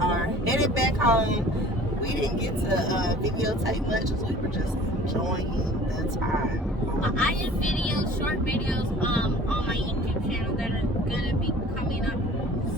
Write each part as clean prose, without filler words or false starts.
are headed back home. We didn't get to videotape much as we were just enjoying the time. I have videos, short videos, on my YouTube channel that are gonna be coming up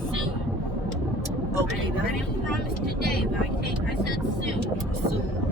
soon. Okay, I didn't promise today, but I said soon. Soon.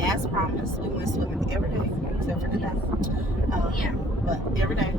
As promised, we went swimming every day except for today. Yeah. But every day.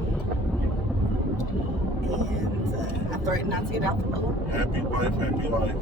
And I threatened not to get out the pool. Happy wife, happy life.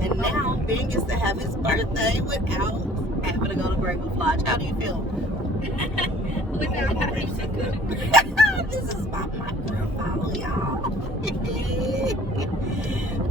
And now Ben gets to have his birthday without having to go to Grateful Lodge. How do you feel? Without having to go to This is my microphone, y'all.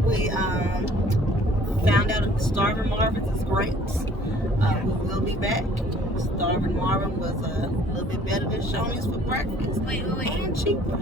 We found out at Starving Marvin's is great. We will be back. Starving Marvin was a little bit better than Shoney's for breakfast. Wait. And cheaper.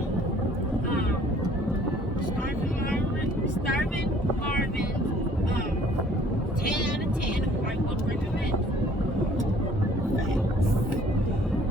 Starving Marvin, 10 out of 10. I would recommend. Thanks.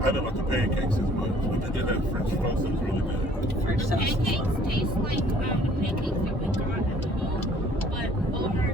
I didn't like the pancakes as much, but they did have French toast that was really good. French The toast. pancakes taste like the pancakes that we got at home, but over.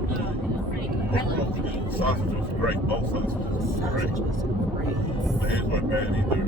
It was pretty good. I love The sausage was great. Both sausages was great. Sausage was great. The eggs weren't bad either.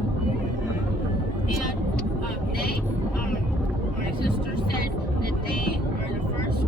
And my sister said that they are the first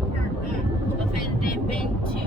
buffet that they've been to,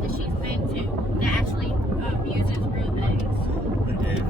that she's been to, that actually uses real eggs,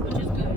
which is good.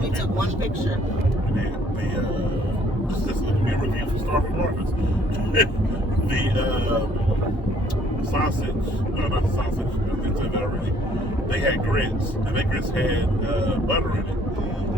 We took one picture. This is going to be a review for Starving Marvin's. The sausage, no, not the sausage, I didn't say that already. They had grits, and the grits had butter in it.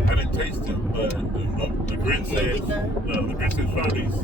I didn't taste it, but the grits said Shoney's.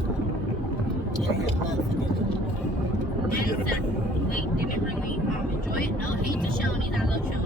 Wait, didn't really enjoy it. No hate to Shoney's. I love Shoney's.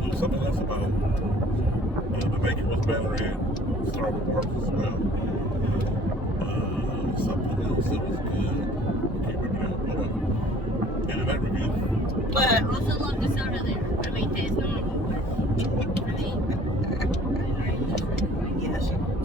There was something else about the bacon was better and Starving Marvin's as well. Something else that was good. I can't remember now. End of that review. I also love the soda there. I mean, it's normal. Yeah,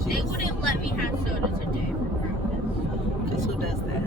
They wouldn't let me have soda today for breakfast. because who does that?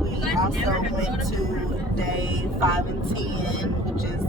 We also went to day 5 and 10, which is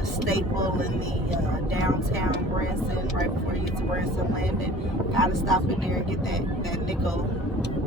a staple in the downtown Branson, right before you get to Branson Landing. Gotta stop in there and get that nickel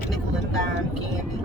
and dime candy,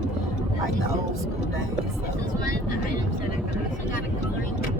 like the old school days. This is one of the items that I got. I also got a coloring book.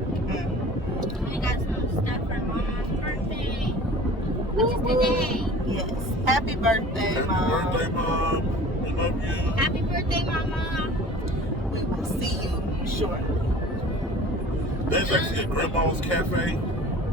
I got some stuff for Mom's birthday, which is today. Yes. Happy birthday, Mom. Happy birthday, Mom. We love you. Happy birthday, Mama. We will see you shortly. There's actually a Grandma's Cafe.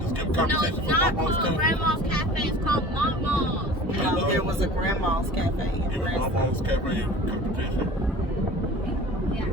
Let's give a No, competition it's for not Grandma's called Cafe. Grandma's Cafe. It's called Mama's. There was a Grandma's Cafe in Give a Branson. Grandma's Cafe competition. Yeah.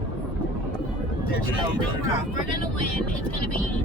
There's no So good we're competition. gonna win. It's gonna be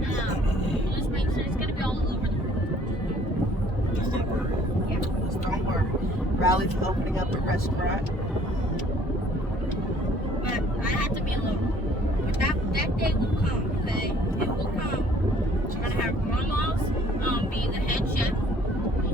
just make sure it's gonna be all over the room. Just don't worry. Yeah. Just don't worry. Riley's opening up a restaurant. But I have to be alone. But that day will come, okay? It will come. We're gonna have Mama's be the head chef.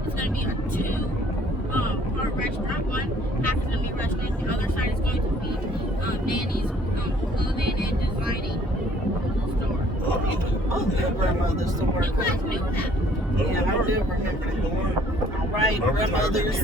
It's gonna be a 2-part restaurant. One half is gonna be restaurant, the other side is going to be Nanny's clothing and designing store. Oh, their grandmother's to work. You guys knew that. Yeah, I do remember that. All right, grandmothers,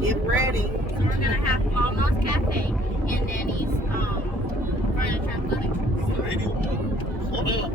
get ready. So we're gonna have Mama's Cafe and Nanny's furniture and clothing.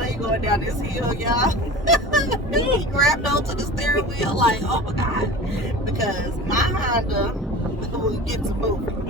They going down this hill, y'all. He grabbed onto the steering wheel like, oh my God. Because my Honda will get to moving.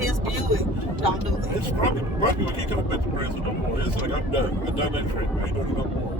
His Buick don't do that. It's probably we can't come back to Branson no more. It's like I'm done. I've done that trip. I ain't doing it no more.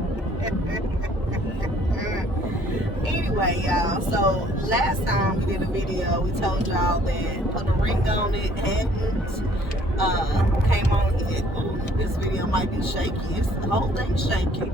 Anyway, y'all, so last time we did a video, we told y'all that put a ring on it, hadn't came on it. Ooh, this video might be shaky. It's the whole thing shaky.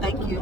Thank you.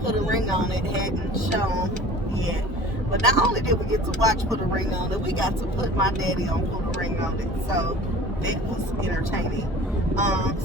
Put a ring on it, hadn't shown yet. But not only did we get to watch Put a Ring on It, we got to put my daddy on Put a Ring on It. So that was entertaining.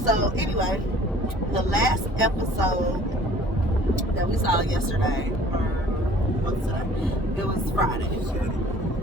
So anyway, the last episode that we saw yesterday, or what's today? It was Friday.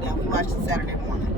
Yeah, we watched it Saturday morning.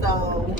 So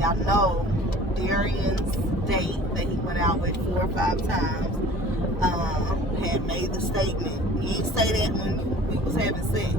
y'all know Darian's date that he went out with 4 or 5 times had made the statement. He didn't say that when we was having sex.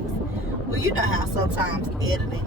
Well, you know how sometimes editing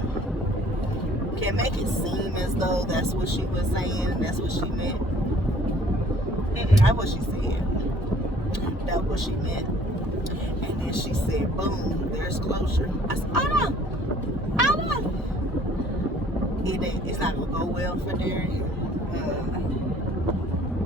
can make it seem as though that's what she was saying and that's what she meant. That's what she said. That's what she meant. And then she said, boom, there's closure. I said, oh no. It's not going to go well for Darian.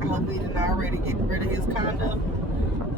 I hope he didn't already get rid of his condo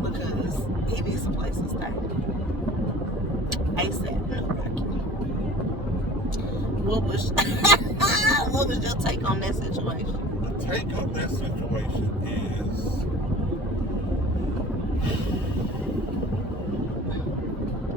because he needs some place to stay. ASAP. What was your take on that situation? The take on that situation is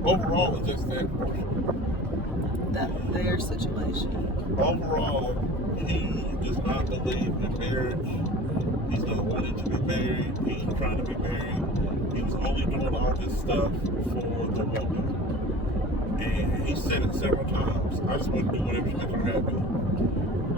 overall it's just that person. Their situation. Overall, he does not believe in marriage. He's not wanting to be married. He ain't trying to be married. He was only doing all this stuff for the woman. And he said it several times. I just want to do whatever makes her happy.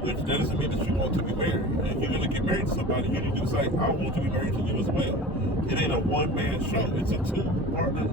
Which doesn't mean that you want to be married. And if you're going to get married to somebody, you need to say, I want to be married to you as well. It ain't a one-man show. It's a two-partner,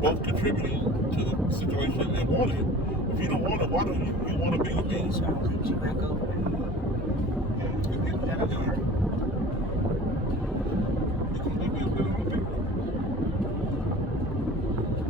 both contributing to the situation and want it. If you don't want it, why don't you want to be with me? So I'll let you back over.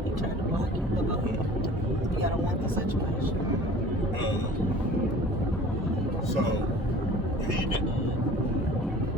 He tried to block you, but go ahead. You gotta want the situation. So he didn't.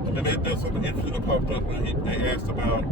And then there's something interesting that popped up when they asked about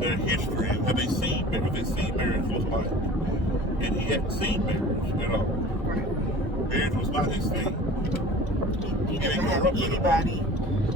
their history and what they seen marriage was like. And he hadn't seen marriage at all. Right. Marriage was not his thing. He didn't have anybody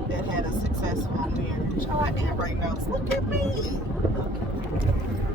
that had a successful marriage. Oh, I did write notes. Look at me.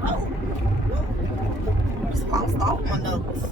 Oh. I just lost all my notes.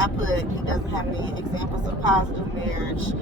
I put he doesn't have any examples of positive marriage,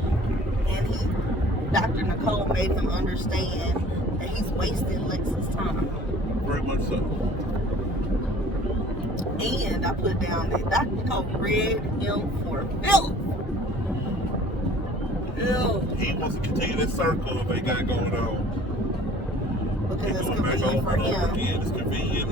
and Dr. Nicole made him understand that he's wasting Lex's time. Very much so. And I put down that Dr. Nicole read him for filth. He wants to continue this circle they got going on. Because it's convenient for him. Again. It's convenient.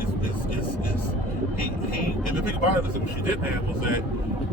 And the thing about it is that what she didn't have was that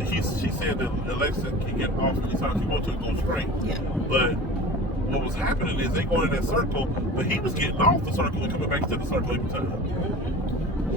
she said that Alexa can get off anytime she wants to go straight. Yeah. But what was happening is they going in that circle, but he was getting off the circle and coming back into the circle every time.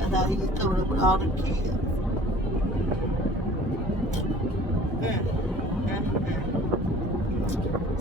I thought he was coming up with all the kids.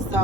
So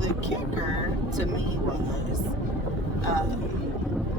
the kicker to me was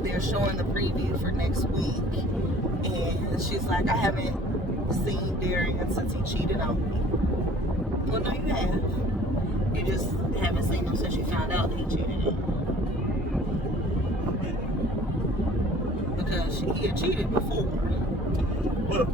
they're showing the preview for next week, and she's like, I haven't seen Darian since he cheated on me. Well, no, you have. You just haven't seen him since you found out that he cheated on you. Because he had cheated before. Well,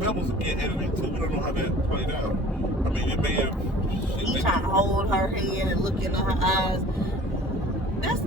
that was again editing too. We don't know how that played out. I mean, it may have. He trying to hold her hand and look into her eyes.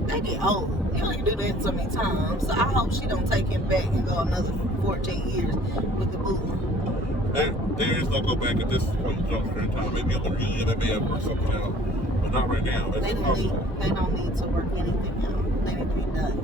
They get old. You only do that so many times. So I hope she don't take him back and go another 14 years with the boo. There is no go back at this point in juncture in time. Maybe on the reunion they may have worked something out, but not right now. They don't need to work anything out. They need to be done.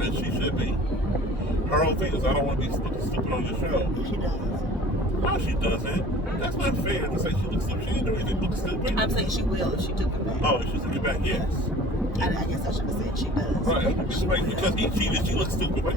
And she should be. Her whole thing is, I don't want to be looking stupid on your show. She does. No, she doesn't. That's not fair to say she looks stupid. She didn't do anything look stupid. I'm saying she will if she took it back. Oh, if she took it back, yes. I guess I should have said she does. Right. Because he cheated, she looks stupid. Like,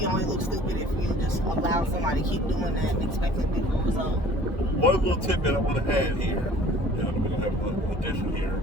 you only look stupid if you just allow somebody to keep doing that and expect a different result. One little tidbit I want to add here, and we're going to have an addition here.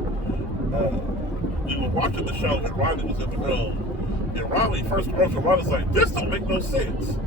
We were watching the show, and Riley was in the room. And Riley, first commercial, Riley's like, this don't make no sense.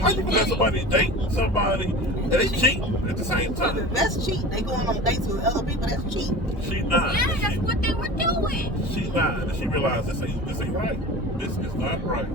How you gonna have somebody dating somebody and they cheating at the same time? That's cheat. They going on dates with other people. That's cheat. She not. Yeah, that's what they were doing. She not. And she realized this ain't right. This is not right.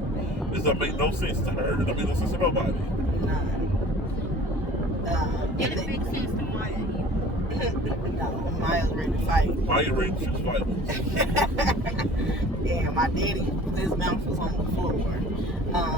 This don't make no sense to her. It don't make no sense to nobody. Nah. ready to fight. Why you ready to choose violence? Yeah, my daddy, his mouth was on the floor.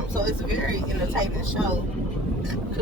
So it's a very entertaining show,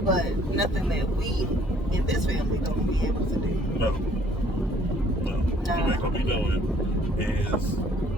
but nothing that we in this family gonna be able to do. No. What they gonna be doing is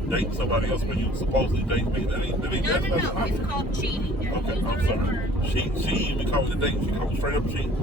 dating somebody else when you supposedly date me. That ain't No. It's called cheating. Okay, I'm sorry. She even called it a date. She called it straight up cheating.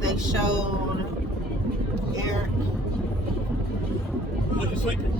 They showed Eric. When you sleeping?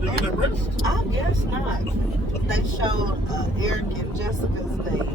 Did you get that rest? I guess not. They showed Eric and Jessica's date.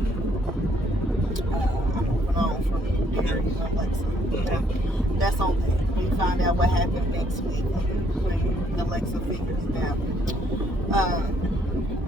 Moving on from Eric and Alexa. That's on there. We find out what happened next week when Alexa figures it out.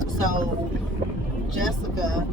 So Jessica,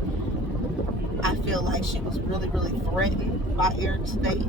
I feel like she was really, really threatened by Eric's date.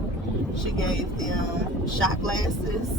She gave them shot glasses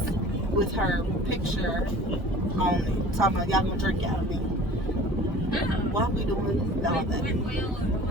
with her picture on it, talking about y'all gonna drink out of me. Why we doing all that?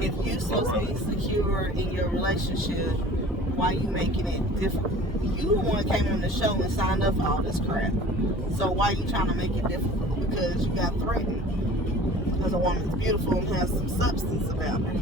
If you're supposed to be secure in your relationship, why you making it difficult? You the one came on the show and signed up for all this crap. So why you trying to make it difficult? Because you got threatened. Because a woman's beautiful and has some substance about her.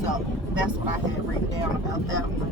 So that's what I had written down about that one.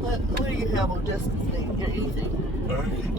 What do you have on Jessica's date? Anything?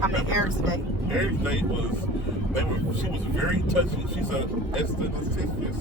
I mean, Eric's date. Eric's date was, she was very touchy. She's a esthetician.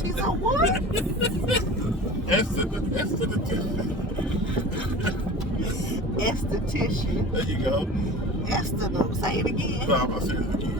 She's a what? Esthetician. There you go. Say it again. No, I'm not saying it again.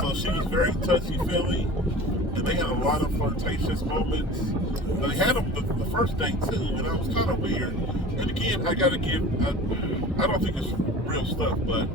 So she was very touchy-feely, and they had a lot of flirtatious moments. And they had them the first date too, and that was kind of weird. And again, I gotta give, I don't think it's real stuff, but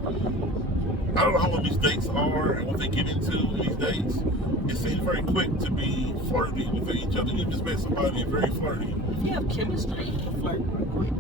I don't know how long these dates are and what they get into in these dates. It seems very quick to be flirty with each other. You just met somebody very flirty. If you have chemistry, you can flirt real quick.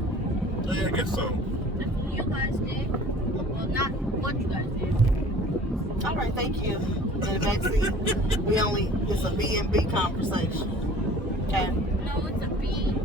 Yeah, I guess so. That's what you guys did. Well, not what you guys did. All right, thank you. And backseat, it's a B&B conversation. Okay? No, it's a B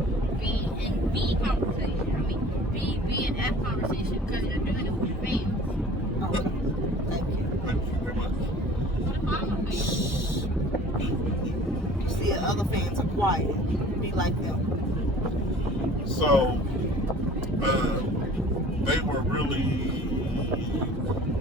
and B conversation. I mean, B and F conversation because you're doing it with your fans. Okay. Thank you. Thank you very much. What if I'm a fan? You see, other fans are quiet. Be like them. So, they were really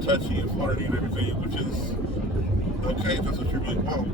touchy and flirty and everything, which is okay if that's what you really want.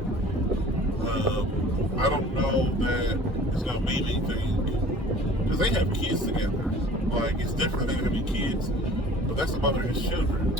I don't know that it's going to mean anything because they have kids together. Like, it's different than having kids, but that's the mother of his children.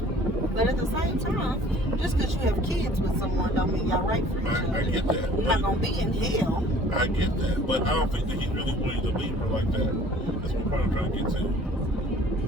But at the same time, just because you have kids with someone don't mean y'all right for each other. I get that. You're not going to be in hell. I get that, but I don't think that he's really willing to leave her like that. That's what I'm trying to get to.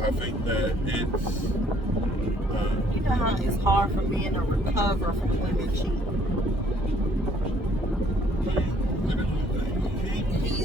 I think that it's... you know how it's hard for men to recover from women cheating?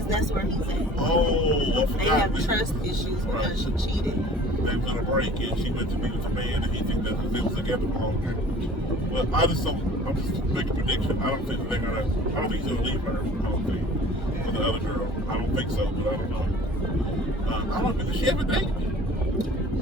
That's where he's at. Oh, I forgot. They have trust issues because she cheated. They was on a break and she went to be with a man and he think that they was together longer. But I'm just making a prediction. I don't think he's gonna leave her. I don't think. For the other girl. I don't think so, but I don't know. I don't know. Does she have a date?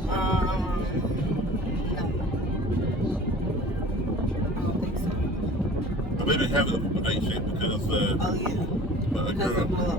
No. I don't think so. They didn't have a date yet because oh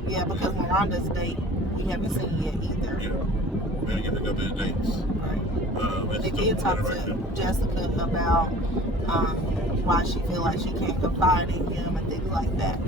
yeah. Because Miranda's date we haven't seen yet either. Yeah. They didn't get together dates. Right. They did talk to Jessica about why she feel like she can't confide in him and things like that.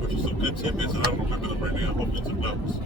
Which is some good tidbits, and I don't remember them right now. Hopefully some notes.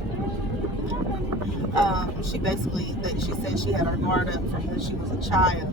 She said she had her guard up from when she was a child,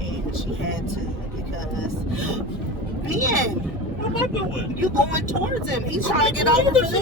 and she had to because Ben, what am I doing? you going towards him? He's trying to get over for this.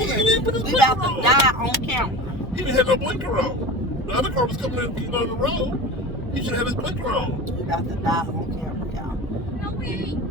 We about to die on camera. He didn't have no blinker on. The other car was coming in on the road. He should have his blinker on. We about to die on camera, y'all. No, we ain't.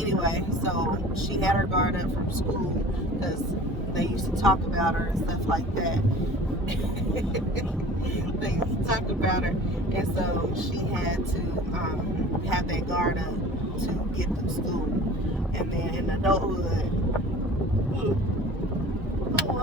Anyway, so she had her guard up from school because they used to talk about her and stuff like that. They used to talk about her, and so she had to have that guard up to get through school. And then in adulthood,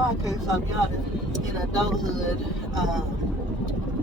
God can't stop yawning. In adulthood,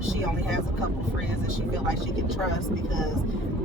she only has a couple friends that she feel like she can trust because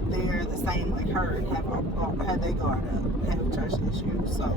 they're the same like her and have they guard up, have trust issues. So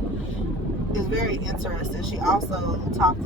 it's very interesting. She also talked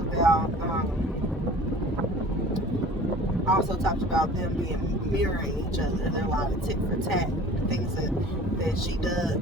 about them being mirroring each other. There are a lot of tit for tat things that she does,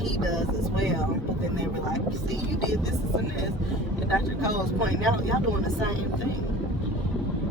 he does as well. But then they were like, see, you did this and this. And Dr. Cole was pointing out, y'all doing the same thing.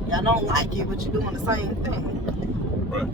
Y'all don't like it, but you're doing the same thing. Right.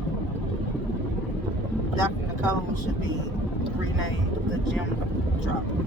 Dr. Nicole should be renamed the Gym Dropper.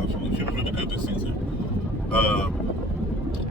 Absolutely. She was really good this season.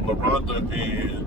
LaRonda and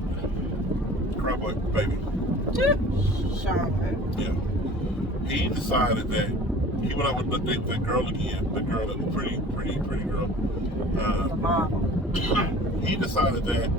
Cowboy Baby. Sean. Yeah. He decided that he went out with that girl again, the girl that was pretty girl. The model. He decided that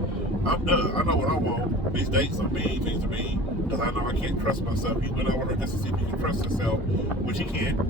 I'm done. I know what I want. These dates are mean, things are mean, because I know I can't trust myself. He went out with her just to see if he can trust himself, which he can't.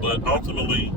But ultimately,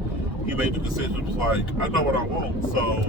he made the decision. Was like, I know what I want, so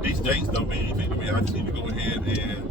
these dates don't mean anything to me. I just need to go ahead and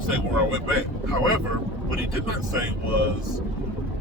say where I went back. However, what he did not say was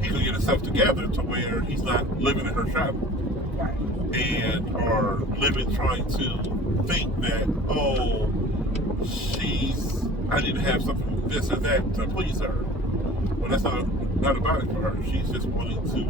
he could get himself together to where he's not living in her shadow. Right. And are living trying to think that, oh, I need to have something this or that to please her. Well, that's not about it for her. She's just wanting to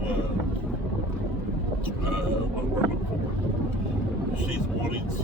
what word I'm looking for? She's wanting to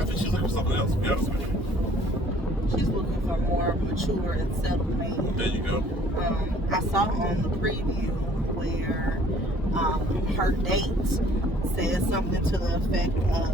I think she's looking for something else, to be honest with you. She's looking for a more mature and settled man. There you go. I saw on the preview where her date said something to the effect of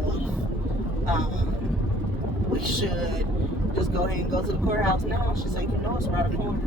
we should just go ahead and go to the courthouse now. She said, you know it's right the corner.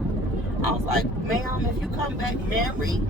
I was like, ma'am, if you come back married,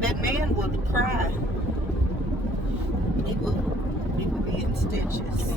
that man would cry. He would be in stitches.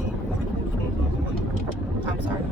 I'm sorry.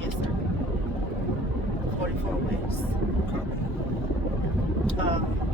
Yes, sir. 44 West.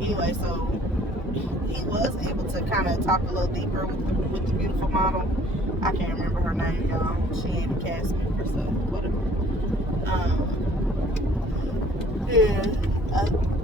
Anyway, so he was able to kind of talk a little deeper with the beautiful model. I can't remember her name, y'all. She ain't a cast member, so whatever.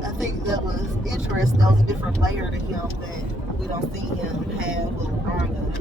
I think that was interesting. That was a different layer to him that we don't see him have with LaRonda.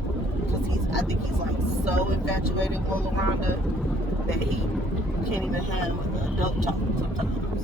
Because I think he's like so infatuated with LaRonda that he can't even have adult talk sometimes.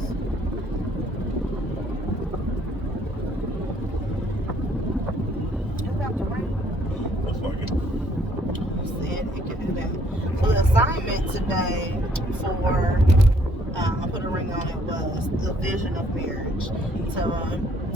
It's about to rain. Looks like it. Said it could do that. So the assignment today for I put a ring on it was the vision of marriage. So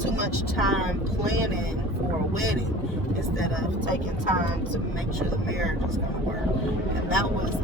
too much time planning for a wedding instead of taking time to make sure the marriage is going to work. And that was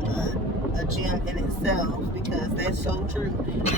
a gem in itself because that's so true.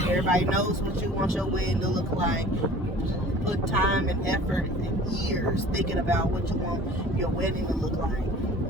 Everybody knows what you want your wedding to look like. You put time and effort and years thinking about what you want your wedding to look like.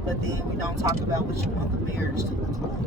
But then we don't talk about what you want the marriage to look like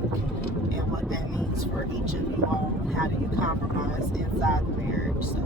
and what that means for each of you all. How do you compromise inside the marriage? So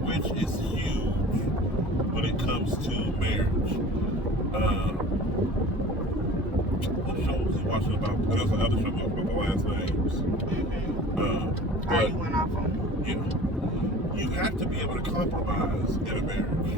which is huge when it comes to marriage. The shows you're watching about, there's another show about the last names. But you went off on yeah, you have to be able to compromise in a marriage,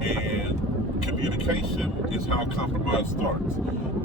and communication is how compromise starts.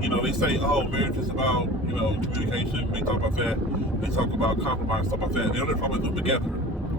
You know, they say, oh, marriage is about, communication. They talk about that. They talk about compromise, talk about that. They don't talk about them together.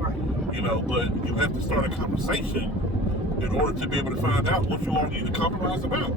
right. But you have to start a conversation in order to be able to find out what you all need to compromise about.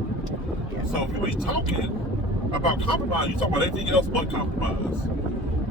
Yeah. So if you ain't talking about compromise, you talk about anything else but compromise.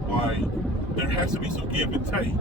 Like, there has to be some give and take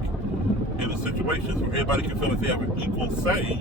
in the situations where everybody can feel like they have an equal say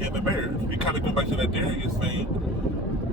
in the marriage. We kind of go back to that Darius thing.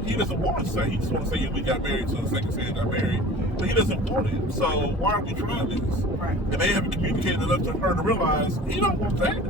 He doesn't want to say. He just want to say, yeah, we got married, so the second saying got married. But he doesn't want it. So why are we trying this? Right. And they haven't communicated enough to her to realize he don't want that.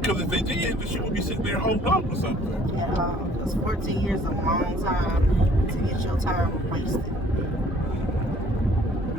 Because if they did, then she would be sitting there holding on to something. Yeah, because 14 years is a long time to get your time wasted.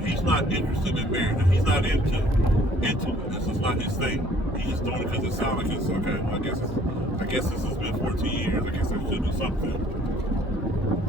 He's not interested in marriage. He's not into it. This is not his thing. He's just doing it because it sounds like it's okay. Well, I guess this has been 14 years. I guess I should do something.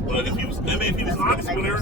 But if he was honest with her,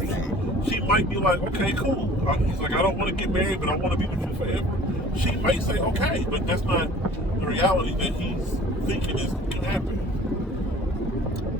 she might be like, okay, cool. He's like, I don't want to get married, but I want to be with you forever. She might say, okay, but that's not the reality that he's thinking can happen.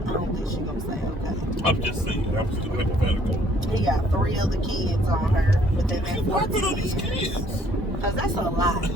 I don't think she's gonna say okay. I'm just saying. I'm just hypothetical. He got 3 other kids on her within that 14 Why put on these years. kids? Cause that's a lot.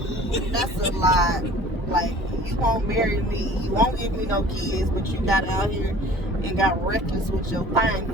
That's a lot. Like, you won't marry me, you won't give me no kids, but you got out here and got reckless with your thing.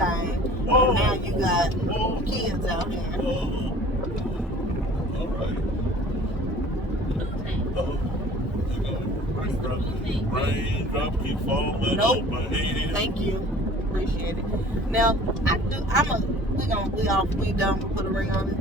Whoa. And now you got kids out here. All right. Raindrop keep falling Nope. on my head. Thank you. Appreciate it. Now, we done put a ring on it.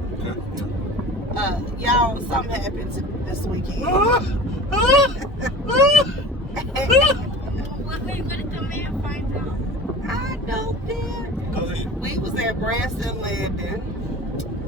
Y'all, something happened this weekend. What are you gonna come in and find out? I know that. Go ahead. We was at Branson landing,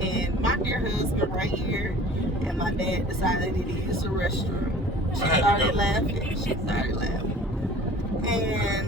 and my dear husband right here, and my dad decided they needed to use the restroom. She started laughing. And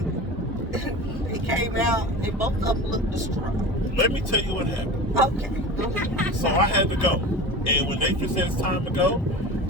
they came out, and both of them looked distraught. Let me tell you what happened. Okay, go ahead. So I had to go. And when nature said it's time to go,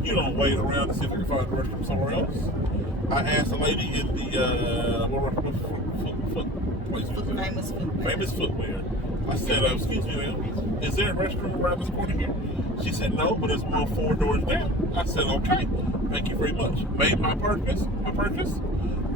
you don't wait around to see if you can find the restroom somewhere else. I asked a lady in the famous footwear. I said, excuse me, ma'am, is there a restroom around this corner here? She said, no, but there's one 4 doors down. I said, okay, thank you very much. Made my purchase,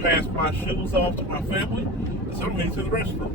passed my shoes off to my family, and so I'm heading to the restroom.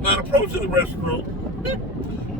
Now, approaching the restroom,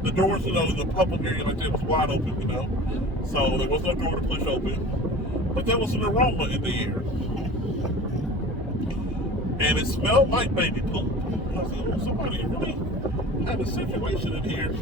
the doors, in the public area like that was wide open, so there was no door to push open, but there was an aroma in the air. And it smelled like baby poop. I was like, somebody really had a situation in here.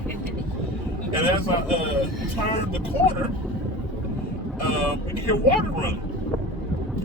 And as I turned the corner, we could hear water running.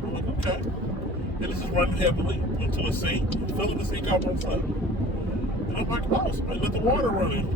I'm like, okay. And this is running heavily into a sink, filling the sink out one side. And I'm like, oh, somebody let the water running.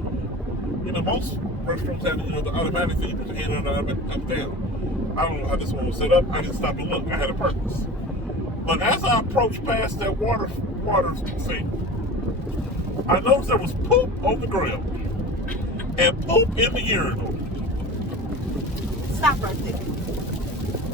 Most restrooms have, the automatic thing, you put your hand on it, up, down. I don't know how this one was set up. I didn't stop and look. I had a purpose. But as I approached past that water sink, I noticed there was poop on the ground and poop in the urinal. Stop right there.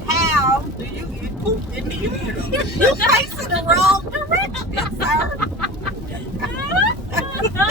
How do you get poop in the urinal? You're facing the wrong direction, sir.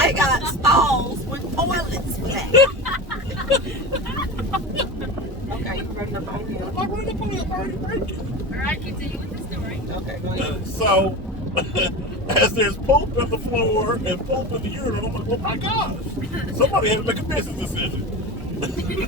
They got stalls with toilets for that. Okay, you running up on here. I'm running up on here, I'm already breaking. Alright, continue with the story. Okay, go ahead. So, as there's poop in the floor and poop in the urinal, I'm like, oh my gosh, somebody had to make a business decision.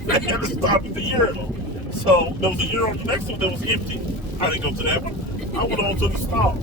They had to stop at the urinal. So, there was a urinal next to it that was empty. I didn't go to that one. I went on to the stall.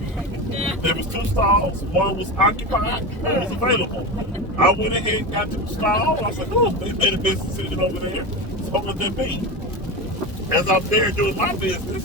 There was 2 stalls. One was occupied, one was available. I went ahead, got to the stall. I was like, oh, they made a business decision over there. So what that be? As I'm there doing my business,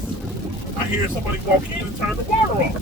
I hear somebody walk in and turn the water off.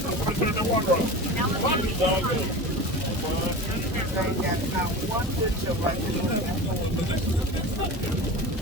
Somebody turn the water off. Water's all good.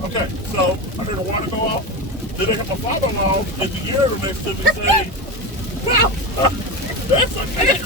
Okay, so I heard the water go off. Then I got my father-in-law in the urinal next to me saying, wow, that's a mess.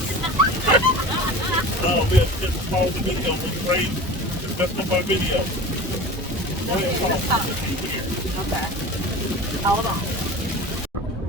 Oh, man, just pause the video for the rain. That's not my video. Go ahead, pause. Okay. Hold on.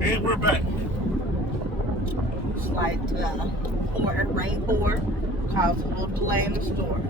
And we're back. It's like rain pour, caused a little delay in the store.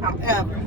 However,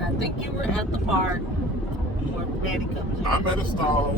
I think you were at the part where Daddy comes in. I'm at a stall.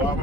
I'm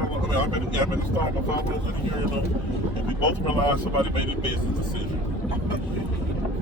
in a stall. My father was in the urinal, and we both realized somebody made a business decision.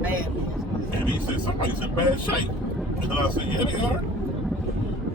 Bad business. And he said, somebody's in bad shape. And I said, yeah, they are.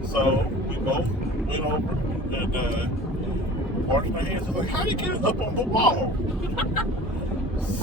So we both went over and washed my hands. I was like, how do you get it up on the wall?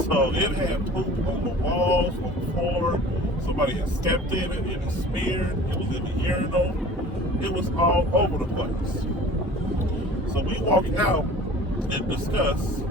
So it had poop on the walls, on the floor. Somebody had stepped in it, it was smeared, it was in the urinal. It was all over the place. So we walked out and discussed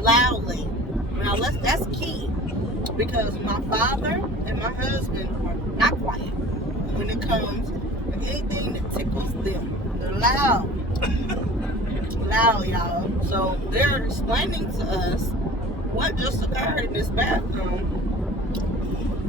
Loudly. Now that's key. Because my father and my husband are not quiet. When it comes to anything that tickles them, they're loud. Loud, y'all. So they're explaining to us what just occurred in this bathroom.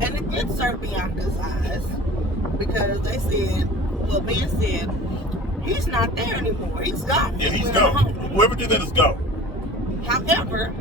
And it gets hurt Bianca's eyes because they said, well, Ben said, he's not there anymore. He's gone. Yeah, he's went gone. home. Whoever did that is gone. However,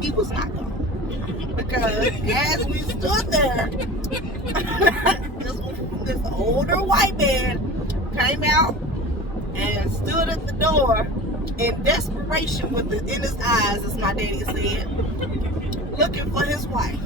he was not gone. Because as we stood there, this older white man came out and stood at the door in desperation in his eyes, as my daddy said, looking for his wife.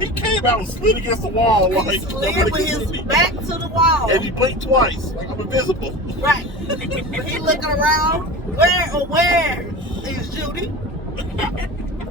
He came out and slid against the wall. He Like, slid with his back to the wall. and he blinked twice. Like, I'm invisible. Right. But he looking around. Where is Judy?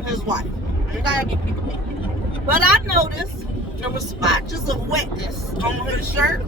His wife. Okay? But I noticed there were splotches of wetness on his shirt.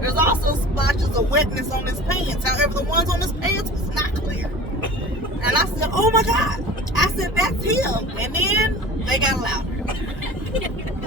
There's also splotches of wetness on his pants. However, the ones on his pants was not clear. And I said, oh my God. I said, that's him. And then they got louder.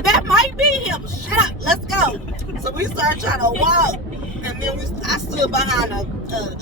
That might be him. Shut up. Let's go. So we started trying to walk. And then I stood behind a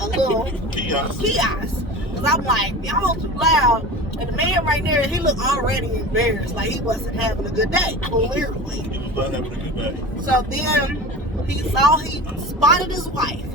little kiosk. Because I'm like, y'all too loud. And the man right there, he looked already embarrassed. Like he wasn't having a good day. Clearly. He was not having a good day. So then he spotted his wife.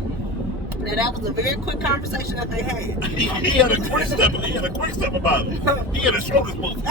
Now that was a very quick conversation that they had. He had a quick step about it. He had a shoulders move.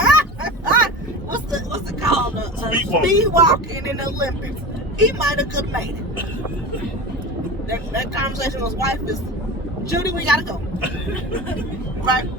What's it called? Speed walking in the Olympics. He might have could made it. That conversation with his wife is, Judy, we gotta go. Right?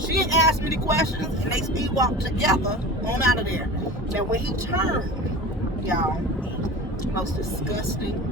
She didn't ask me the questions, and they speed walked together on out of there. Now when he turned, y'all, most disgusting.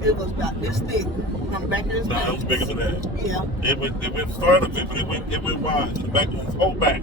It was about this thick on the back of his No, back. it was bigger than that. Yeah. It went started a bit, but it went wide. The back of his whole back.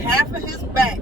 Half of his back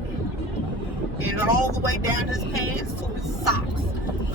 and all the way down his pants to his socks,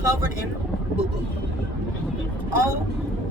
covered in boo-boo. O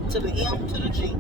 to the M to the G.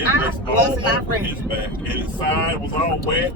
It I was was all not over ready. his back. And his side was all wet.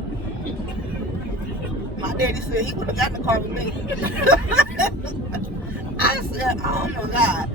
My daddy said he would have gotten in the car with me. I said, oh my God.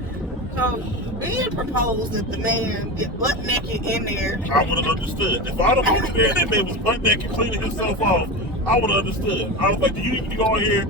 So Ben proposed that the man get butt naked in there. I would have understood. If I'd have been there and that man was butt naked cleaning himself off, I would have understood. I was like, do you need to go in here?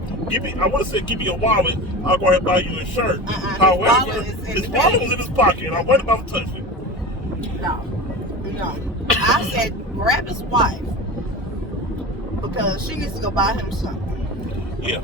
I would have said, give me a wallet. I'll go ahead and buy you a shirt. However, his wallet was in his pocket, and I wasn't about to touch it. No. I said, grab his wife because she needs to go buy him something. Yeah.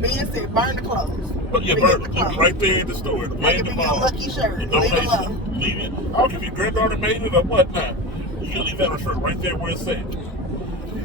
Ben said, burn the clothes. But yeah, Forget burn the it clothes. right there in the store. Make it be your lucky shirt. Leave it alone. Leave it. I don't care if your granddaughter made it or whatnot. You can leave that shirt right there where it's at.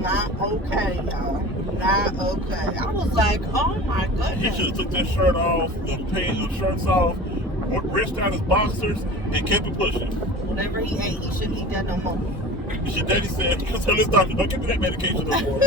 Not okay, y'all. Not okay. I was like, oh my He goodness. should have took that shirt off, the shirts off, wrenched out his boxers, and kept it pushing. Whatever he ate, he shouldn't eat that no more. Your daddy said, tell his doctor, don't give me that medication no more.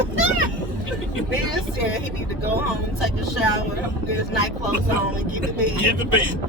Ben said he need to go home, take a shower, get his night clothes on, and get to bed. Get to bed.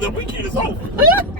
The weekend is over.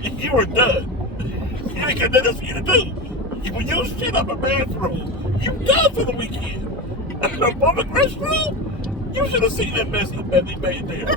You are done. You ain't got nothing else for you to do. When you shit up a bathroom, you done for the weekend. And the public restroom, you should have seen that mess he made there.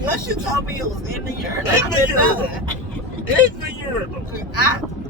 Unless you told me it was in the urinal. In the urinal. In the urinal.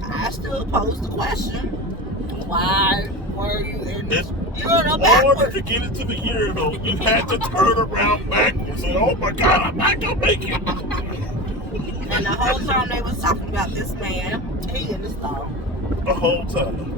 I still pose the question, why were you in the In urinal order backwards? to get into the urinal, you had to turn around backwards. Say, oh my God, I'm not gonna make it. And the whole time they was talking about this man, he in the stall. The whole time.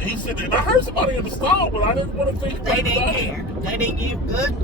He said that I heard somebody in the stall, but I didn't want to think They didn't about care. They didn't give good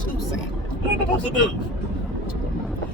2 cents. What am I supposed to do?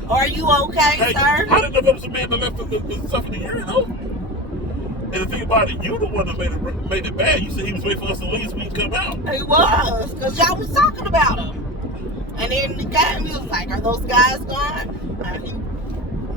Are you okay, Hey, sir? I didn't know there was a man that left the stuff in the urinal. And the thing about it, you the one that made it bad. You said he was waiting for us to leave so we could come out. He was, because y'all was talking about him. And then the guy, he was like, are those guys gone? And he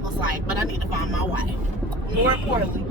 was like, but I need to find my wife. More importantly.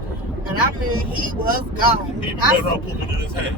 And I mean, he was gone. He was better off pooping in his hat.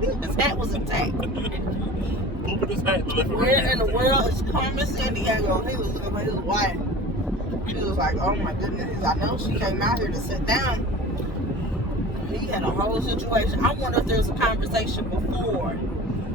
His hat was intact. Pooping his hat and left it Where right in the world is Carmen Sandiego? He was looking at his wife. He was like, oh my goodness. I know she came out here to sit down. He had a whole situation. I wonder if there's a conversation before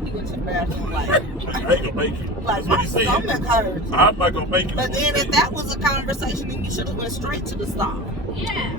he went to the bathroom, like, I ain't gonna make it. like That's what my he said. stomach hurts. I'm not gonna make it. But then if that was a conversation, then you should have went straight to the stall. Yeah.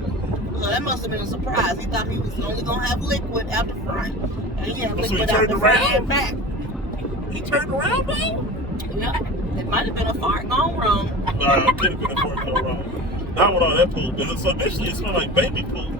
So that must have been a surprise. He thought he was only gonna have liquid out the front, and he had So he liquid out turned the front around? and back. He turned around though? Yeah, it might have been a fart gone wrong. Nah, it could have been a fart go wrong. Not with all that poop. So initially it smelled like baby poop.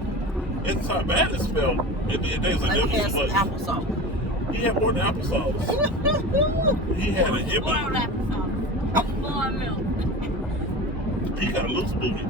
It's how bad it smelled. And then they was like, Like he that had was some too much. applesauce. He had more than applesauce. He had an Spoiled image. applesauce. Spoiled milk. He got a loose booty.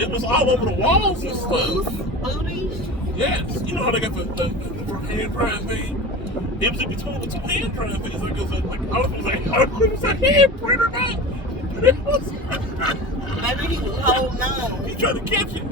It was all over the walls and Loose stuff. booties. Yes. You know how they got the hand drying thing? It was in between the two hand drying things. Like, it was like, I don't know if it was a hand print or not. It was, Maybe he was holding on. he tried to catch it.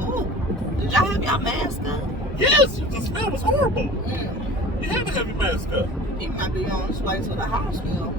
Ooh. Did y'all have y'all mask up? Yes, the smell was horrible. Mm. You had to have your mask up. He might be on his way to the hospital.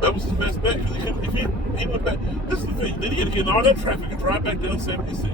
That was his best bet because if he went back. This is the thing. Then he had to get in all that traffic and drive back down 76.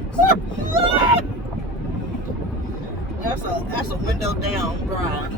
That's a window down drive.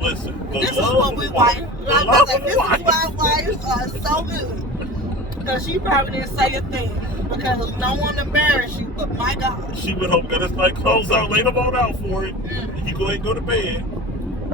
Listen, the This is love what of we the wife. wife. Like The I love said, of this the is why wives are so good. Because she probably didn't say a thing. Because no one embarrassed you, but my God. She went home, got his night clothes out, laid them on out for it. And he go ahead and go to bed.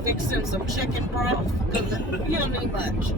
Fixing some chicken broth. Because you don't need much.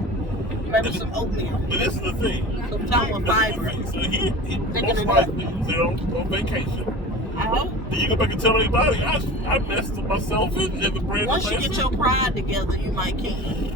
Maybe some oatmeal. But this is the thing. Some tongue This is the fiber. thing. So he Thinking most of likely was there on vacation. I hope. Then you go back and tell everybody, I messed up myself in the brand. Once you get your pride together, you might can.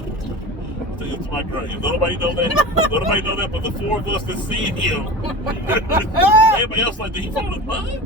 It's my grave. Nobody know that. Nobody know that but the four of us that see him. Everybody else like, did he fall in mud?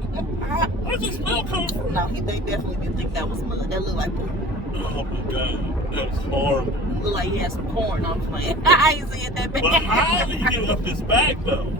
Where's the smell coming from? No, they definitely didn't think that was mud. That looked like poop. Oh my God. That was horrible. Looked like he had some corn on his plant. I ain't seeing that bad. But how did he get up this bag though?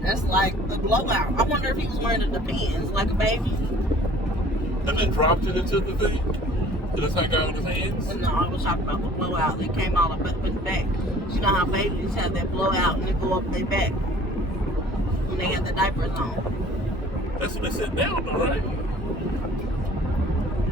That's like the blowout. I wonder if he was wearing the Depends like a baby. And then dropped it into the thing? And that's how it got on his hands? No, I was talking about the blowout. It came all up with the back. You know how babies have that blowout and they go up their back when they have the diapers on. That's when they sit down though, right?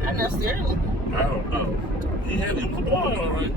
Not necessarily. I don't know. It was a blowout, all right.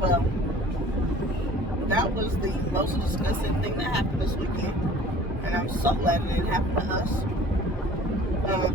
Well, that was the most disgusting thing that happened this weekend. And I'm so glad it didn't happen to us.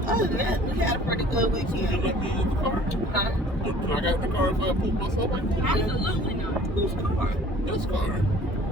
Other than that, we had a pretty good Did you weekend. let me in the car? Huh? Did I got in the car if I poop myself like that? Absolutely not. Whose car? This car.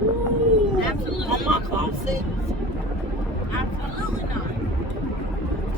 Ooh, Absolutely. on my closet. Absolutely not.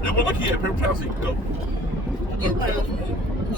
And we're lucky at paper towels, so you can go. You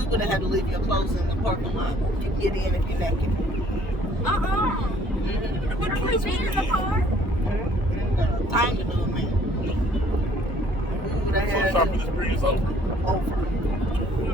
would have had to leave your clothes in the parking lot. You can get in if you're naked. Mm-hmm. Put a TV in the car. Time to do it, man. We would have So had shopping experience over. over.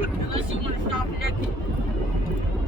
Unless you want to stop naked.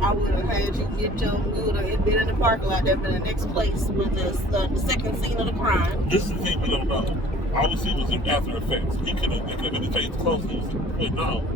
I would have had you get your. We would have been in the parking lot. That'd been the next place with the second scene of the crime. This is the thing we don't know. All we see was the after effects. It could have been the change of clothes. He was putting on.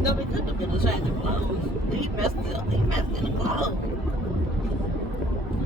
No, they couldn't have been a change of clothes. He messed up. He messed in the clothes.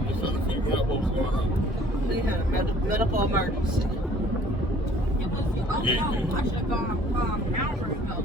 Just trying to figure out what was going on. He had a medical emergency. It was, oh no, I should have gone an hour ago.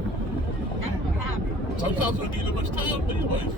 That's what happened. Sometimes we don't give you much time, anyways.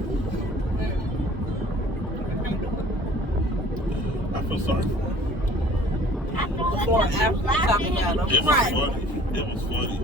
I feel sorry for him. I felt Before like after talking about him. It was Right. funny. It was funny.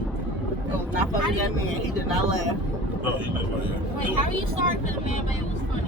It was not funny that man. He did not laugh. No, he never had. Wait, how are you sorry for the man, but it was funny?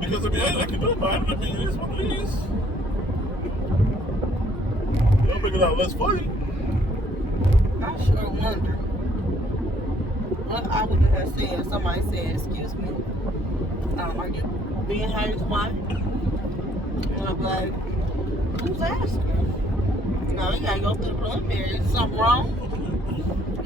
Because I mean, I can do about it. I mean, it is what it is. Don't make it out less funny. I sure wonder what I would have said if somebody said, "Excuse me, are you being Harry's wife?" And I'm like, "Who's asking?" No, you gotta go through the preliminary. Is something wrong?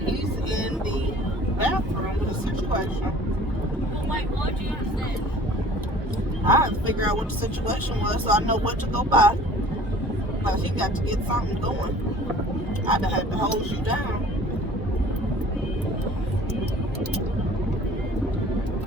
He's in the bathroom with a situation. Well, wait, what did you understand? I had to figure out what the situation was so I know what to go by. Because he got to get something going. I'd have had to hold you down.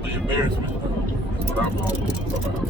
The embarrassment. what I'm home somehow.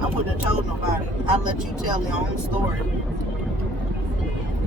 I wouldn't have told nobody. I'd let you tell your own story.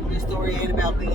This story ain't about them.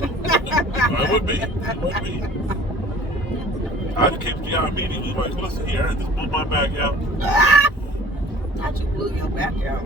It would be. I'd came to y'all immediately like, listen here, I just blew my back out. Thought you blew your back out.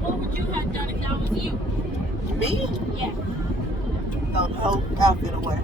What would you have done if that was you? Me? Yeah. Throw the whole outfit away.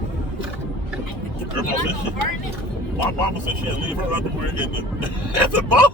Your You're grandma not said gonna burn it? my mama said she'd leave her underwear in at the bowl.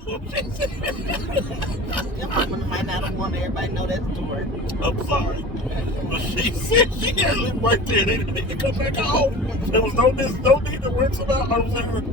Your mama might not have wanted everybody to know that story. I'm sorry. But she said she had to leave right there. They didn't need to come back home. There was no need to rinse them out. I was there.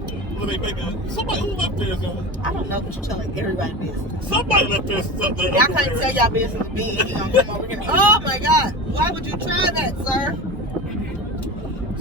Somebody who left there. I don't know, but you're telling everybody business. Somebody left there stuff there. Y'all can't tell y'all business to me. He gonna come over here. Oh my God! Why would you try that, sir?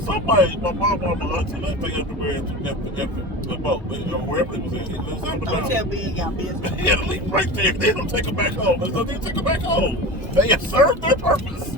Somebody, my mom or my auntie left their underwear at the boat, wherever it was at. Don't tell me y'all business. They had to leave right there. They don't take them back home. There's no need to take them back home. They have served their purpose.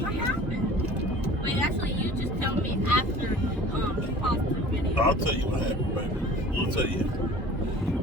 What happened? Wait, actually, you just tell me after you paused the video. I'll tell you what happened, baby. I'll tell you.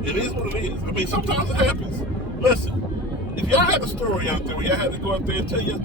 It is what it is. I mean, sometimes it happens. Listen, if y'all had a story out there where y'all had to go out there and tell you,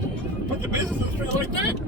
put your business in the street like that,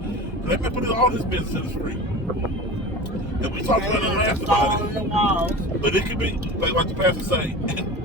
let me put all his business in the street. And we talked about it and laughed about it. But it could be, like the pastor say,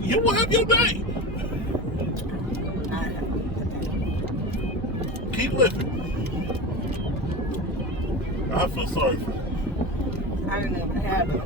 you will have your day. Keep living. I feel sorry for you. I didn't ever have a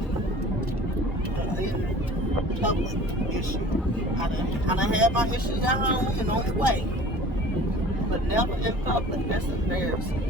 public issue. I done had my issues at home and on the way. But never in public. That's embarrassing.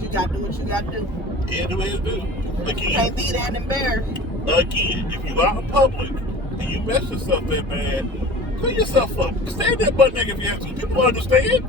You gotta do what you gotta do. Yeah, do what you do. You can't be that embarrassed. Again, if you out in public and you mess yourself that bad, clean yourself up. Stay in that butt naked if you have to. People understand.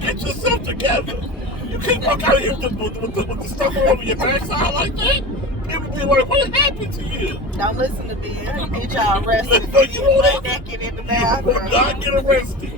Get yourself together. You can't walk out of here with the stuff all over your backside like that. People be like, what happened to you? Don't listen to me. Get y'all arrested. No, you won't. Butt naked in the bathroom. You will not get arrested.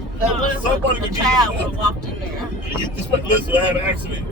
Somebody The can child get would have walked in there. Listen, I had an accident.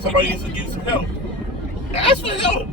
Somebody needs to get some help. Ask for help.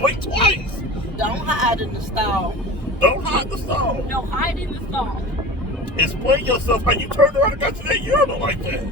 Wait twice. Don't hide in the stall. Don't hide the stall. No, hide in the stall. Explain yourself how you turned around and got to that urinal like that.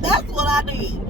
That's what I need.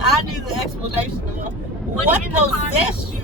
I need the explanation of what possessed you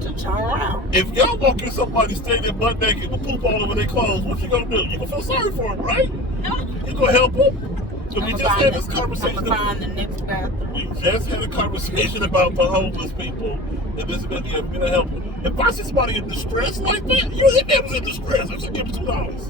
to turn around. If y'all walk in somebody standing butt naked with poop all over their clothes, what you gonna do? You gonna feel sorry for them, right? No. You gonna help them? So we just had this I'm conversation. gonna find the next bathroom. We just had a conversation about the homeless people, and this is gonna help them. If I see somebody in distress like that, that man was in distress. I should give him $2.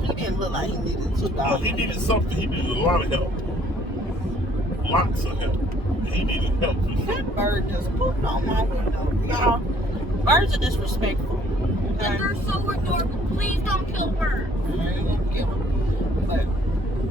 He didn't look like he needed $2. No, he needed something. He needed a lot of help. Lots of help. He needed help. That bird just pooped on my window. Y'all, birds are disrespectful. And they're so adorable. Please don't kill birds. I ain't gonna kill them. But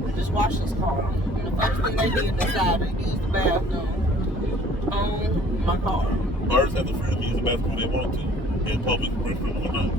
we just washed this car. And the first thing they did decide to use the bathroom on my car. Birds have the freedom to use the bathroom when they want to. In public restrooms or not.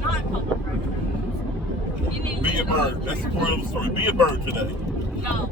Not in public restrooms. Be a bird. That's the moral of the story. Be a bird today. No.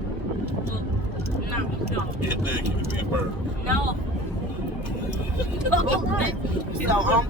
No. Get naked and be a bird. No. So on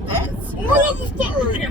that Moral of the story.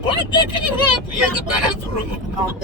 Butt naked and happy in the bathroom. On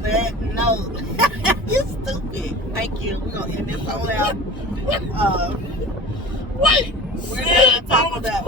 that note, you stupid. Thank you. We're gonna end this whole out. Wait. We're gonna talk about.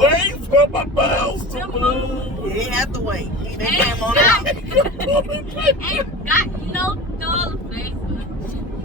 Wait for my bowels to move. You didn't have to wait. They came on out. Ain't got no dollar face.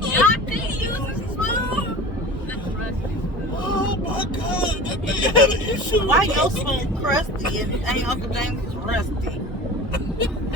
Y'all can use a spoon. That's rusty. Oh my God, that man had an issue. Why your spoon crusty and Uncle James is rusty?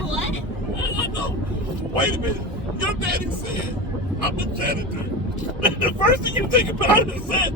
What? I know. Wait a minute. Your daddy said, I'm a janitor. The first thing you think about is that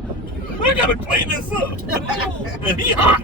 I gotta clean this up. And he hot.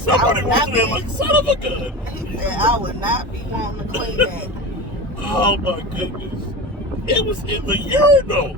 Somebody was there like, son of a gun. He said, I would not be wanting to clean that. Oh my goodness. It was in the urinal.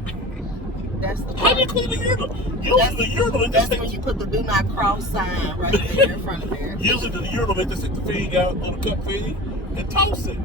That's the How do you part. clean the urinal? Usually the urinal, they just That's take, when you put the do not cross sign right there in front of there. usually the urinal, they just take the thing out, little cup thing, and toss it.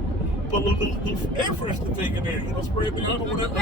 Put a little air freshener thing in there, spray it down or whatever.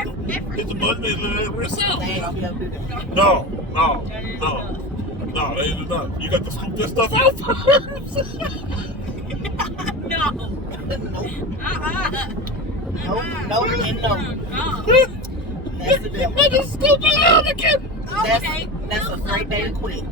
Hit the button and let it rinse out. They ain't gonna be able to do that. No, that ain't enough. You got to scoop that stuff out first. No. No, and no. That's the devil. I just scoop it out again. That's a great day to quit.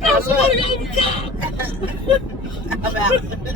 That's somebody on the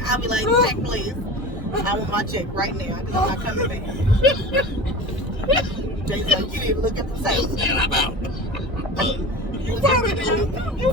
I'll be like, check please. I want my check right now because I'm not coming back. Jay's like, you didn't even look at the tape. I'm out. You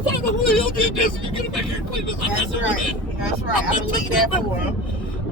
find a wheel did this and you get it back here and clean this. That's right. That's right. I'm gonna leave that for him.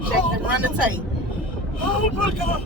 Check and run the tape. Oh my God.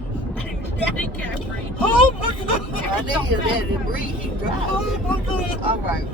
Daddy can't breathe. Oh my God. I didn't hear that. It breathe. He drive. Oh my God. All right.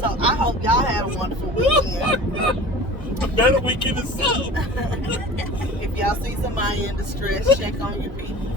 So I hope y'all had a wonderful weekend. A better weekend than some. If y'all see somebody in distress, check on your people.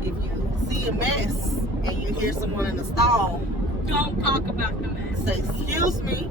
If you see a mess and you hear someone in the stall, Don't talk about the mess. say, excuse me,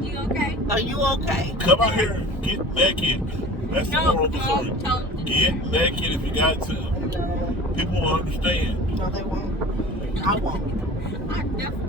You okay? are you okay? Come out here and get naked. That's the moral of the story. Don't tell them to Get naked if you got to. No, People will understand. no, they won't. I won't. I definitely.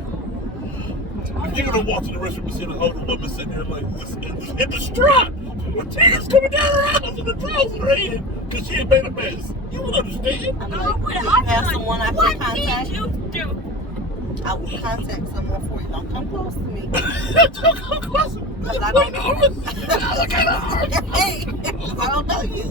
If you would have walked in the restroom and seen an older woman sitting there like this in distraught with tears coming down her eyes and the drawers in her head because she had made a mess, you would understand. I'm No, like, but do you I'm have like, someone I can what contact? did you do? I will contact someone for you. Don't come close to me. Don't come close. Because I Look don't at her. Hey, I don't know you.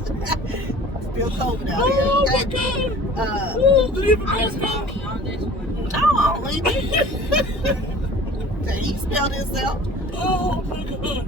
Still COVID out here. Oh my Okay? God. Oh, did he even I was pass out? happy on this one. No, he didn't. He spelled himself. Oh my God.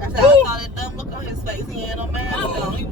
That's how I saw that dumb look on his face. He had no mask on. He-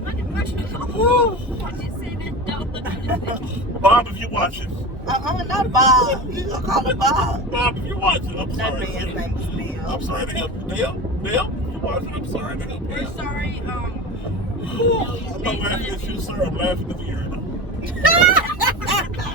What did you say that don't look at this? Bob, if you're watching. not Bob. You gonna call him Bob? Bob, if you're watching, I'm That sorry. man's name was Bill. I'm sorry to help you. Dale, if you're watching, I'm sorry to help We're you. sorry, I'm not laughing at you, sir. I'm laughing at the urinal.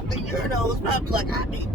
The urinal was probably like, I need.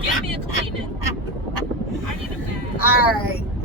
give me a cleaning. I need a bag.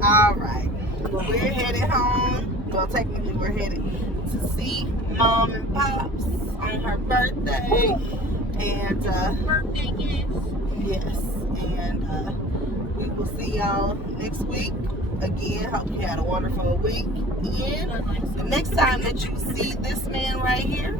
All right. Well, we're headed home. Well, technically, we're headed to see Mom and Pops on her birthday. And, Birthday gifts. yes. And we will see y'all next week. Again, hope you had a wonderful weekend. The next time that you see this man right here,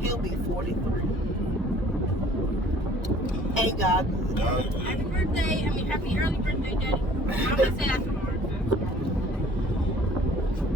he'll be 43. Ain't God good? Happy birthday. Happy early birthday, Daddy. I'm gonna say that tomorrow.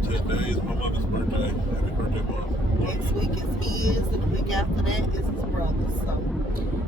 10 days, my mother's birthday. Happy birthday, Mom. Next week is his, and the week after that is his brother's. So,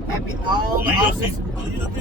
happy all the You August.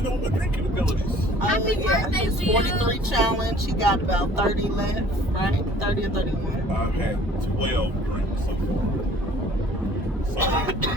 know my drinking abilities. Happy birthday, his Bill. 43 challenge. He got about 30 left, right? 30 or 31. I've had 12 drinks so far. So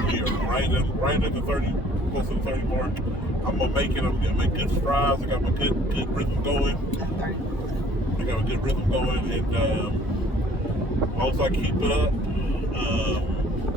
we are right at the 30, close to the 30 mark. I'm gonna make it. I'm gonna make good strides. I got my good rhythm going. Got 30 left. I got a good rhythm going, and as long as I keep it up,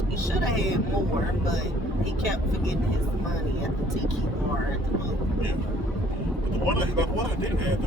He should have had more, but he kept forgetting his money at the tiki bar at the movie. yeah. But the one I did have,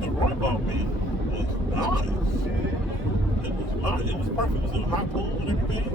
the Roy bought me was nice. It was nice. It was perfect. It was in a hot pool and everything,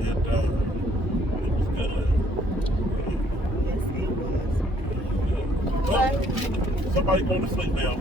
and it was good. Yes, it was. Well, somebody go to sleep now.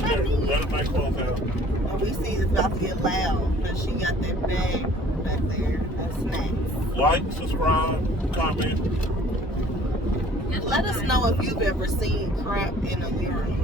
Let her night close out. Well, we see it's about to get loud, but she got that bag back there, that snacks. Like, subscribe, comment. Let us know if you've ever seen crap in a urinal.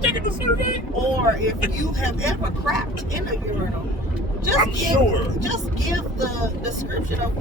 Taking the survey. Or if you have ever crapped in a urinal. I'm sure. Just give the description of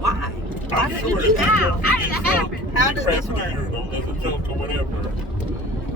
why. Why I'm did sure you do that that? How did that happen? How did this work? work? As a joke or whatever.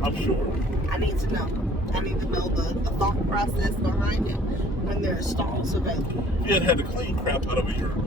I'm sure. I need to know. I need to know the thought process behind it when there are stalls available. You had to clean crap out of a urinal.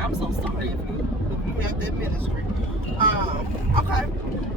I'm so sorry if you have that ministry. Okay.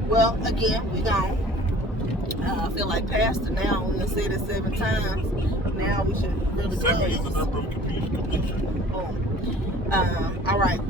Well, again, we gone. I feel like Pastor now. We done said it 7 times. Now we should really 7 is the close. number of completion. Boom. All right.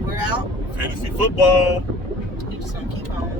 We're out. Fantasy football. You just gonna keep it on,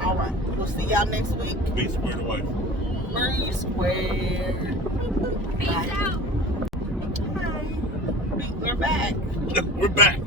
huh? All right. We'll see y'all next week. Be squared away. Be squared. Peace out. We're back. We're back.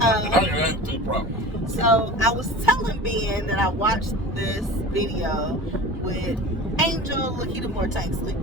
I had 2 problems. So I was telling Ben that I watched this video with Angel Lakita Moore Tanksley,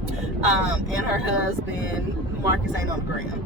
and her husband Marcus ain't on the gram.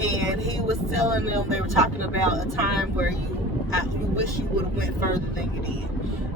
And he was telling them, they were talking about a time where you wish you would have went further than you did.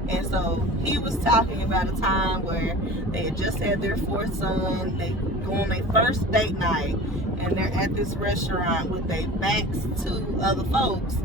And so he was talking about a time where they had just had their 4th son. They go on their first date night, and they're at this restaurant with their backs to other folks.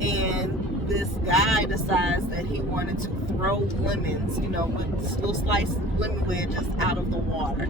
And this guy decides that he wanted to throw lemons, with little sliced lemon wedges out of the water.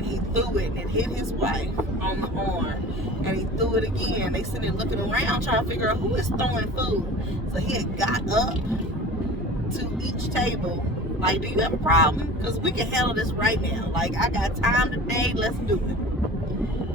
He threw it and it hit his wife on the arm. And he threw it again. They sitting there looking around trying to figure out who is throwing food. So he had got up to each table. Like, do you have a problem? Because we can handle this right now. Like, I got time today. Let's do it.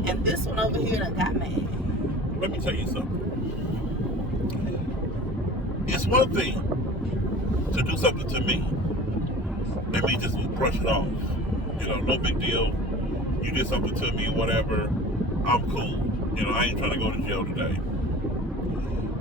And this one over here done got mad. Let me tell you something. It's one thing to do something to me and me just brush it off. No big deal. You did something to me or whatever. I'm cool. I ain't trying to go to jail today.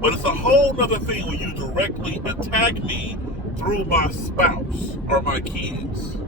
But it's a whole nother thing when you directly attack me through my spouse or my kids.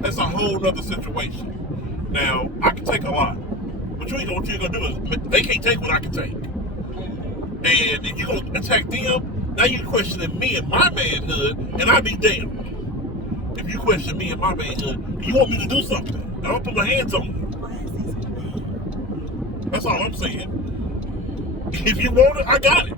That's a whole nother situation. Now, I can take a lot. But what you're going to do is, they can't take what I can take. And if you're going to attack them, now you're questioning me and my manhood, and I be damned. If you question me and my manhood, you want me to do something. I don't put my hands on you. That's all I'm saying. If you want it, I got it.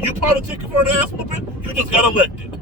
You politicking for an ass whooping? You just got elected.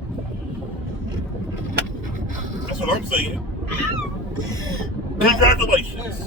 That's what I'm saying. Congratulations.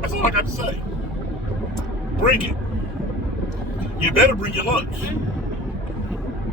That's all I got to say. Bring it. You better bring your lunch.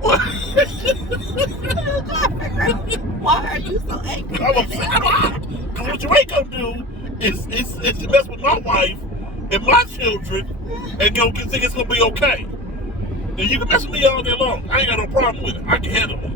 What? Why are you so angry? I'm upset. Because what you ain't gonna do is mess with my wife and my children and think it's gonna be okay. Now you can mess with me all day long. I ain't got no problem with it. I can handle it.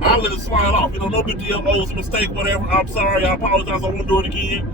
I'll let it slide off. No big deal. Oh, it's a mistake, whatever. I'm sorry. I apologize. I won't do it again.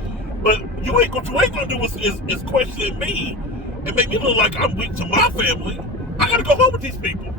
But what you ain't gonna do is question me and make me look like I'm weak to my family. I gotta go home with these people.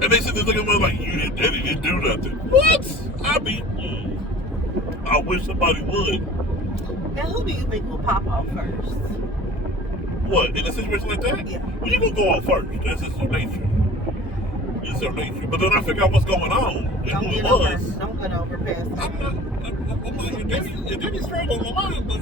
And they sit there looking at me like, Daddy didn't do nothing. What? I wish somebody would. Now, who do you think will pop off first? What, in a situation like that? Yeah. Well, you're going to go off first. That's just your nature. It's your nature. But then I figure out what's going on and who it was. Don't get over past that. I'm not, Daddy's straight on the line, but...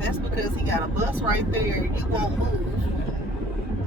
That's because he got a bus right there. You won't move.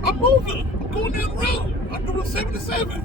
I'm moving. I'm going down the road. I'm doing 77.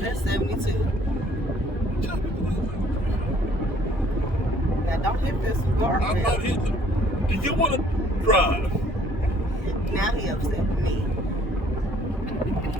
That's 72. Now don't hit this guardrail. I'm not hitting them. Do you want to drive? Now he upset with me.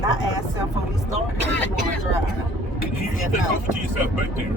I asked him before we started if he want to drive. Can you take off to yourself back there?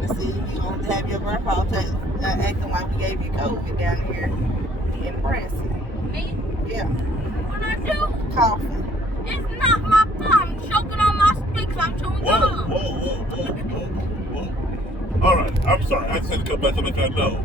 Let's see, you don't have your grandpa acting like we gave you COVID down here in Branson. Me? Yeah. What I do? Coffee. It's not my fault. I'm choking on my speaks. I'm chewing gum. Whoa. All right, I'm sorry. I just had to come back to let y'all know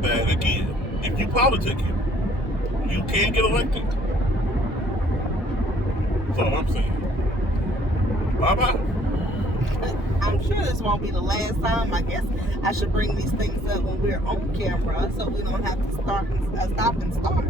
that, again, if you politic him, you can get elected. That's all I'm saying. Bye-bye. I'm sure this won't be the last time. I guess I should bring these things up when we're on camera so we don't have to stop and start.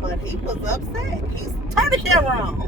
But he was upset. He's turned the camera on.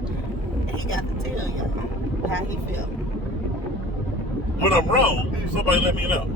And he got to tell y'all how he felt. When I'm wrong, somebody let me know.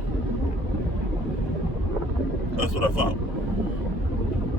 That's what I thought.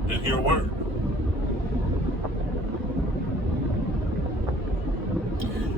Didn't hear a word.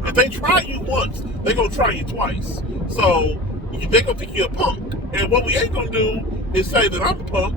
If they try you once, they gonna try you twice. So they gonna think you're a punk. And what we ain't gonna do is say that I'm a punk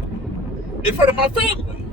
in front of my family.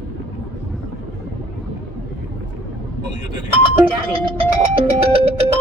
Oh, your daddy. Daddy.